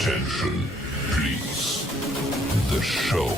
Attention, please. The show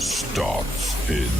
starts in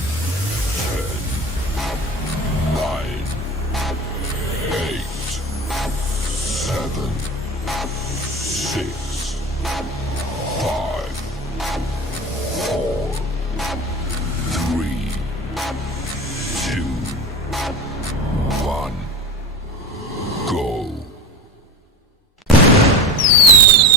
10, 9,